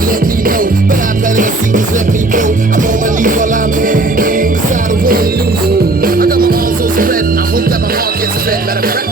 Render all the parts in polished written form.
you let me know. But I better not see, just let me go. I'm on my knees while I'm beside a willing loser. I got my arms so spread, I hope that my heart gets fed. Matter of fact,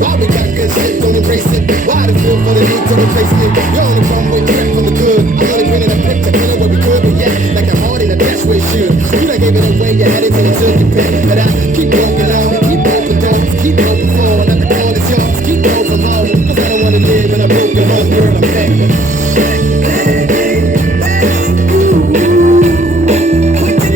why we got good shit, don't embrace it. Why the feel for the need to replace it? You're on the wrong way, track from the good. I'm gonna bring in a picture, feeling what we could, but yeah, like a heart in a best way should. You done gave it away, you had it till it took your pen. But I keep walking on, keep open doors, keep open for. Let the call is yours, keep going from home. Cause I don't wanna live in a broken home, girl, I'm begging.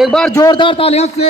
एक बार जोरदार तालियां से